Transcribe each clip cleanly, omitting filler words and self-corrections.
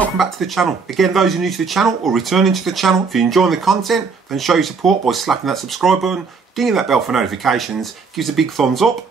welcome back to the channel. Again, those who are new to the channel or returning to the channel, if you're enjoying the content, then show your support by slapping that subscribe button, dinging that bell for notifications, gives a big thumbs up,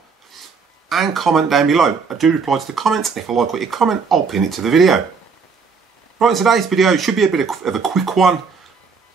and comment down below. I do reply to the comments, and if I like what you comment, I'll pin it to the video. Right, in today's video, it should be a bit of a quick one.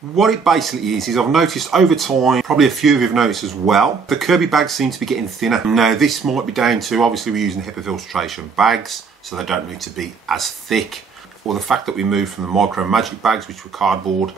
What it basically is I've noticed over time, probably a few of you have noticed as well, the Kirby bags seem to be getting thinner. Now this might be down to, obviously we're using HEPA filtration bags, so they don't need to be as thick, or the fact that we moved from the Micro Magic bags, which were cardboard,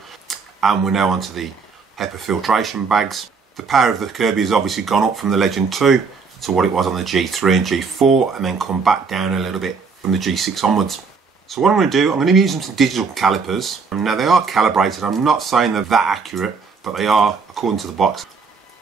and we're now onto the HEPA filtration bags. The power of the Kirby has obviously gone up from the Legend 2 to what it was on the G3 and G4, and then come back down a little bit from the G6 onwards. So what I'm going to do, I'm going to be using some digital calipers. Now they are calibrated, I'm not saying they're that accurate, but they are, according to the box,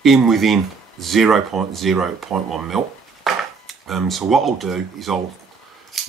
within 0.0.1 mil. So what I'll do is I'll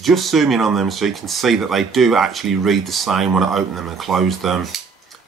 just zoom in on them so you can see that they do actually read the same when I open them and close them.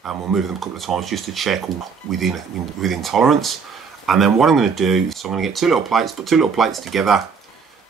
And we'll move them a couple of times just to check within tolerance. And then what I'm going to do is I'm going to get two little plates, put two little plates together,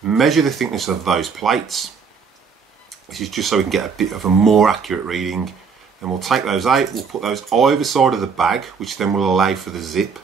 measure the thickness of those plates. This is just so we can get a bit of a more accurate reading. And we'll take those out, we'll put those either side of the bag, which then will allow for the zip.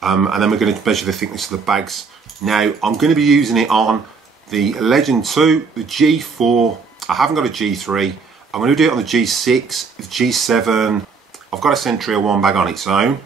And then we're going to measure the thickness of the bags. Now, I'm going to be using it on the Legend 2, the G4, I haven't got a G3. I'm going to do it on the G6, the G7. I've got a Sentria 1 bag on its own.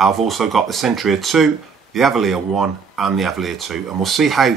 I've also got the Sentria 2, the Avalier 1 and the Avalier 2. And we'll see how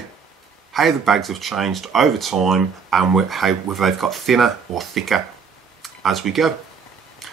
the bags have changed over time and whether they've got thinner or thicker as we go.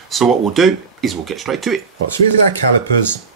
So what we'll do is we'll get straight to it. Right, so here's our calipers.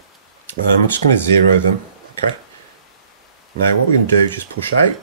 I'm just going to zero them. Okay. Now what we're going to do is just push out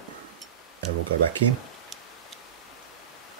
and we'll go back in.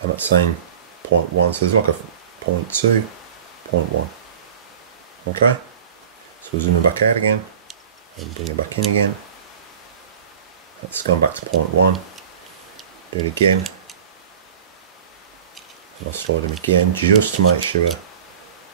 I'm not saying 0.1, so there's like a 0.2, 0.1. Okay. So we'll zoom it back out again and bring it back in again. That's gone back to 0.1. Do it again. And I'll slide them again just to make sure that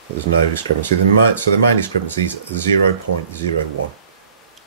there's no discrepancy. So the main discrepancy is 0.01.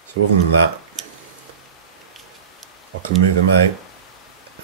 So other than that, I can move them out.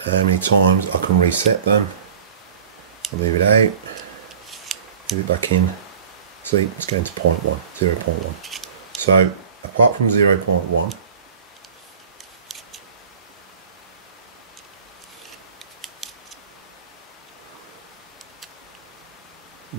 How many times I can reset them. I'll leave it out. Move it back in. See, it's going to 0.1, 0.1. So apart from 0.1,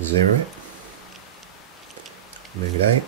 zero it, move it out,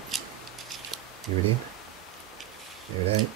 move it in, move it out,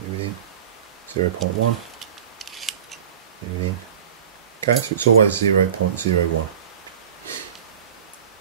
move it in, 0.1, move it in. Okay, so it's always 0.01.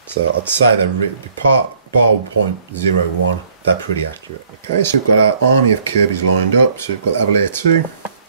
So I'd say they're bar 0.01, they're pretty accurate. Okay, so we've got our army of Kirbys lined up. So we've got Avalier 2,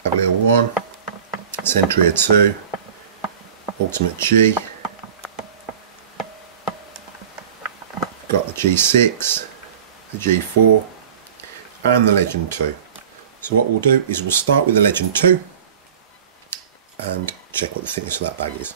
Avalier 1, Sentria 2, Ultimate G, got the G6, the G4 and the Legend 2. So what we'll do is we'll start with the Legend 2 and check what the thickness of that bag is.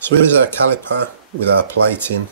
So here's our caliper with our plating,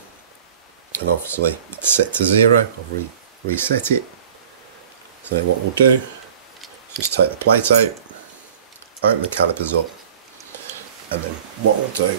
and obviously it's set to 0. I've reset it. So what we'll do is just take the plate out, open the calipers up, and then what we'll do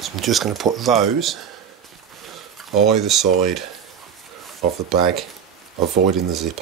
is we're just going to put those either side of the bag, avoiding the zip,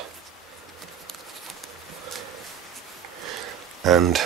and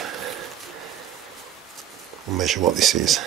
we'll measure what this is.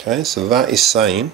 Okay, so that is saying,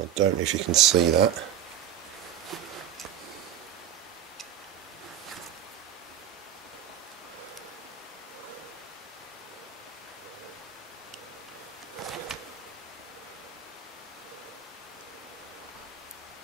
I don't know if you can see that,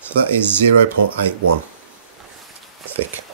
so that is 0.81 thick.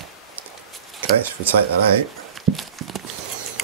Okay, so if we take that out,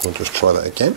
we'll just try that again.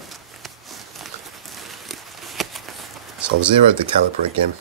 So I've zeroed the caliper again.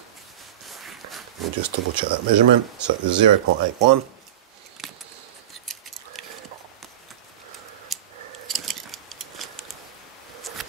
We'll just double check that measurement. So it was 0.81.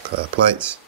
Got our plates.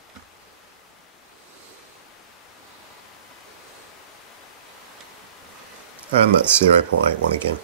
And that's 0.81 again.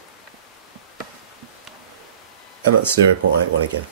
and that's 0.81 again.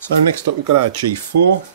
So next up we've got our G4.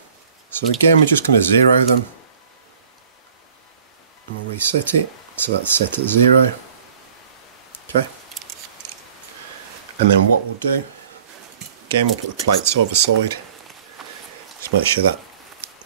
So again we're just going to zero them and we'll reset it, so that's set at 0. Okay, and then what we'll do, again we'll put the plates either side, just make sure that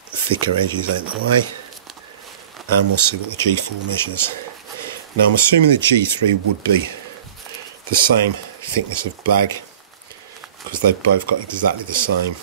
thicker edge is out of the way, and we'll see what the G4 measures. Now I'm assuming the G3 would be the same thickness of bag because they've both got exactly the same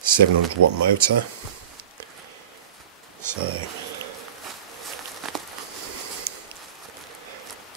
700 watt motor. So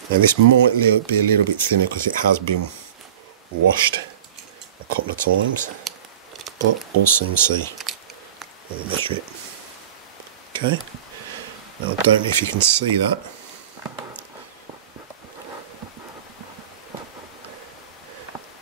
now this might be a little bit thinner because it has been washed a couple of times, but we'll soon see when we measure it. Okay, now I don't know if you can see that,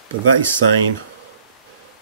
but that is saying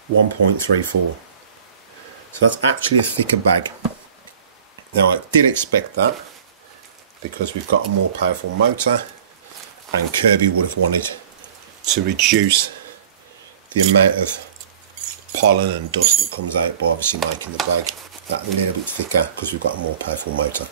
1.34, so that's actually a thicker bag. Now I did expect that because we've got a more powerful motor, and Kirby would have wanted to reduce the amount of pollen and dust that comes out by obviously making the bag that little bit thicker because we've got a more powerful motor.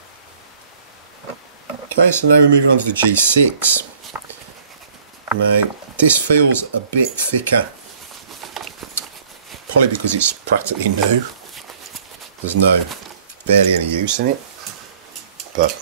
Okay, so now we're moving on to the G6. Now this feels a bit thicker, probably because it's practically new. There's barely any use in it, but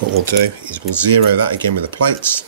what we'll do is we'll zero that again with the plates.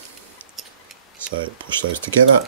So push those together.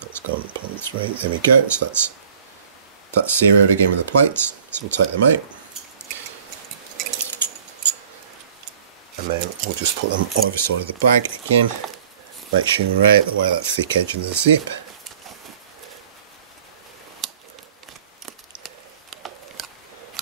That's gone 0.3. There we go. So that's zeroed again with the plates. So we'll take them out, and then we'll just put them either side of the bag again. Make sure we're out of the way of that thick edge in the zip.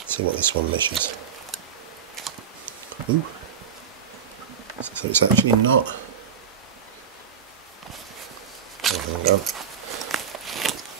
See what this one measures. Ooh. So it's actually not. Oh, there we go.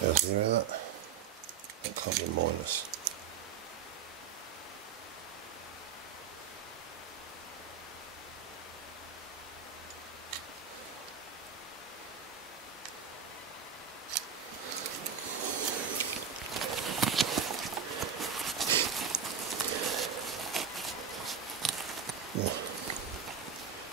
There's zero that. That can't be minus.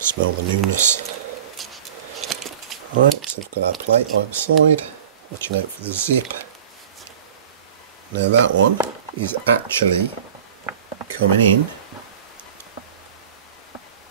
Smell the newness. Right, so we've got our plate either side, watching out for the zip. Now that one is actually coming in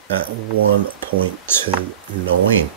at 1.29.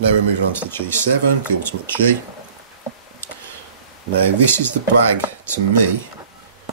Now we're moving on to the G7, the Ultimate G. Now this is the bag to me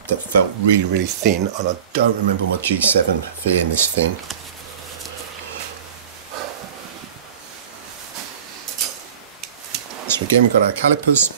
that felt really thin, and I don't remember my G7 feeling this thin. So again we've got our calipers.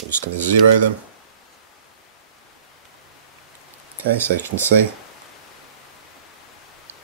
I'm just going to zero them. Okay, so you can see,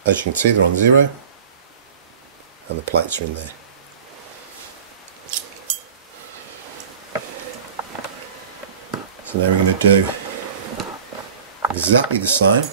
as you can see, they're on 0 and the plates are in there. So now we're going to do exactly the same.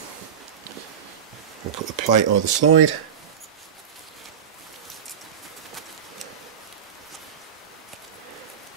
We'll put the plate either side.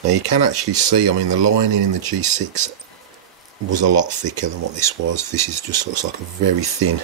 Now you can actually see, I mean, the lining in the G6 was a lot thicker than what this was. This just looks like a very thin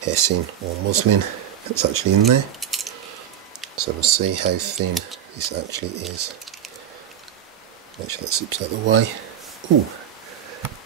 hessian or muslin that's actually in there. So we'll see how thin this actually is. Make sure that zips out of the way. Ooh,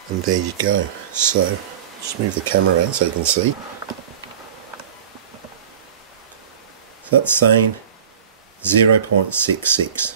and there you go. So just move the camera around so you can see. So that's saying 0.66.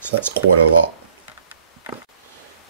So that's quite a lot.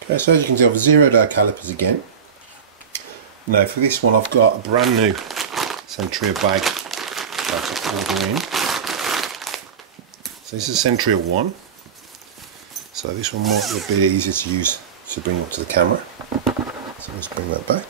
Okay, so as you can see, I've zeroed our calipers again. Now for this one I've got a brand new Sentria bag to order in. So this is Sentria 1. So this one might be a bit easier to use to bring up to the camera. So let's bring that back.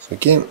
So again,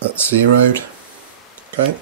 that's that's zeroed. Okay,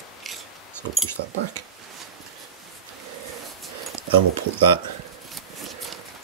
so we'll push that back. And we'll put that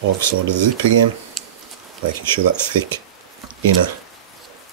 either side of the zip again, making sure that thick inner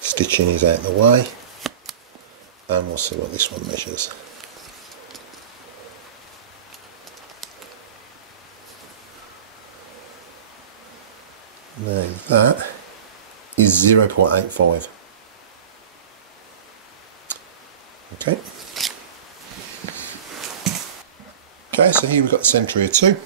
stitching is out of the way. And we'll see what this one measures. Now that is 0.85. Okay. Okay, so here we've got the Sentria 2.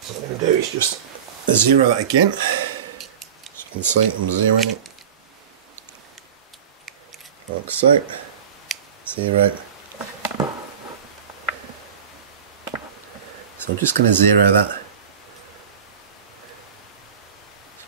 So what I'm going to do is just zero that again. As you can see, I'm zeroing it. Like so. Zero. So I'm just going to zero that.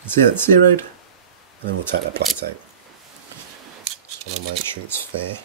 See that's zeroed, and then we'll take that plate out. Just want to make sure it's fair.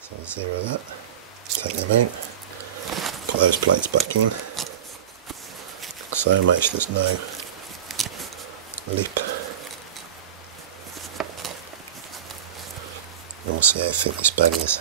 So I'll zero that, take them out, put those plates back in. So make sure there's no lip. And we'll see how thick this bag is.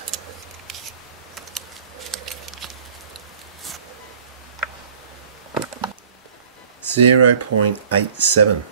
.87.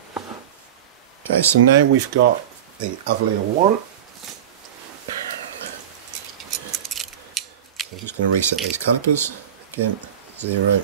Okay, so now we've got the Avalir 1. So I'm just going to reset these calipers again. 0.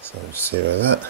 So I'll just zero that.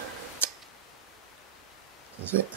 That's it.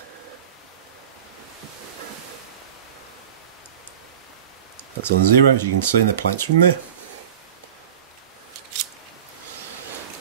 That's on 0, as you can see, and the plates are in there.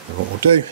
And what we'll do,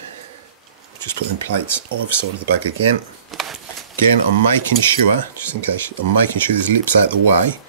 just put them plates either side of the bag again. Again, I'm making sure, just in case, I'm making sure there's lips out the way,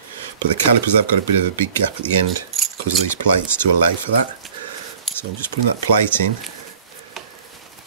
but the calipers have got a bit of a big gap at the end because of these plates to allow for that. So I'm just putting that plate in,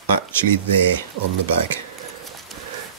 actually there on the bag.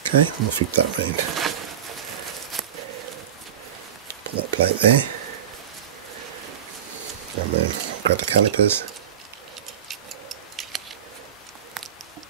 Okay, I'm going to flip that round. Put that plate there, and then grab the calipers.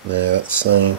Now that's saying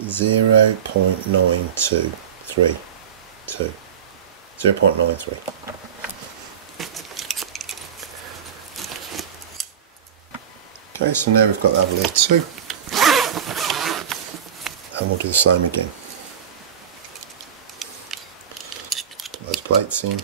0.9232. 0.93. Okay, so now we've got the Avalir 2, and we'll do the same again. Put those plates in.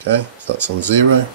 Okay, so that's on 0.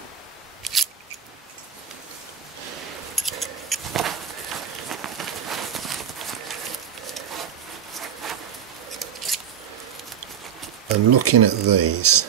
And looking at these,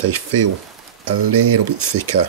they feel a little bit thicker.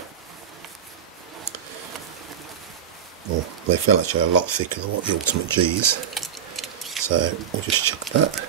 Well, they feel actually a lot thicker than what the Ultimate G is. So we'll just chuck that.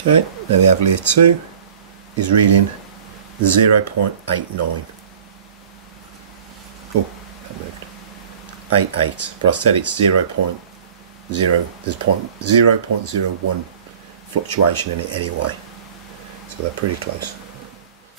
Okay, now the Avalir 2 is reading 0.89. Oh, that moved. 88, but I said it's 0.0. There's 0.01 fluctuation in it anyway, so they're pretty close.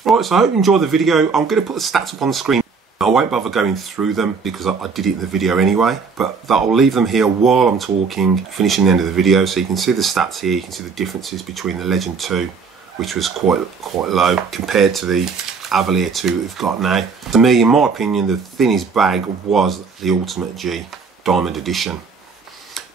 Right, so I hope you enjoyed the video. I'm going to put the stats up on the screen. I won't bother going through them because I did it in the video anyway, but I'll leave them here while I'm talking, finishing the end of the video, so you can see the stats here. You can see the differences between the Legend 2, which was quite low, compared to the Avalir 2 we've got now. To me, in my opinion, the thinnest bag was the Ultimate G Diamond Edition.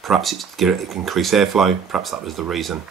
Perhaps it's to increase airflow, perhaps that was the reason.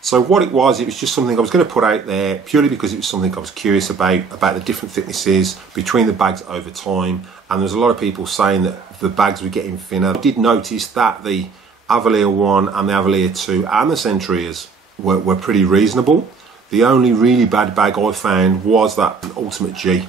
So what it was just something I was going to put out there purely because it was something I was curious about the different thicknesses between the bags over time, and there's a lot of people saying that the bags were getting thinner. I did notice that the Avalir 1 and the Avalir 2 and the Sentrias were pretty reasonable. The only really bad bag I found was that Ultimate G,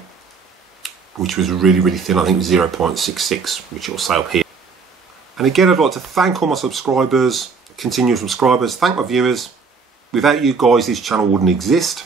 which was really thin. I think it was 0.66, which you'll say up here. And again, I'd like to thank all my subscribers, continuous subscribers, thank my viewers. Without you guys, this channel wouldn't exist.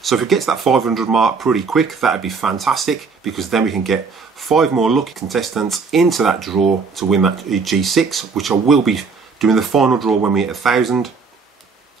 So if it gets that 500 mark pretty quick, that'd be fantastic, because then we can get 5 more lucky contestants into that draw to win that G6, which I will be doing the final draw when we hit 1,000.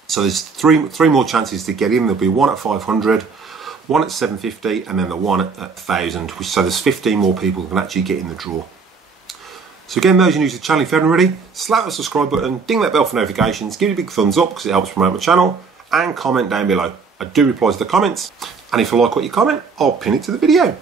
So there's three more chances to get in. There'll be 1 at 500, one at 750 and then the one at 1,000, so there's 15 more people who can actually get in the draw. So again, those who are new to the channel, if you haven't already, slap the subscribe button, ding that bell for notifications, give it a big thumbs up because it helps promote my channel, and comment down below. I do reply to the comments, and if you like what you comment, I'll pin it to the video.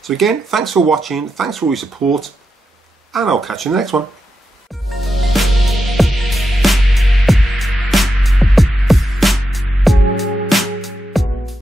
So again, thanks for watching, thanks for all your support, and I'll catch you in the next one.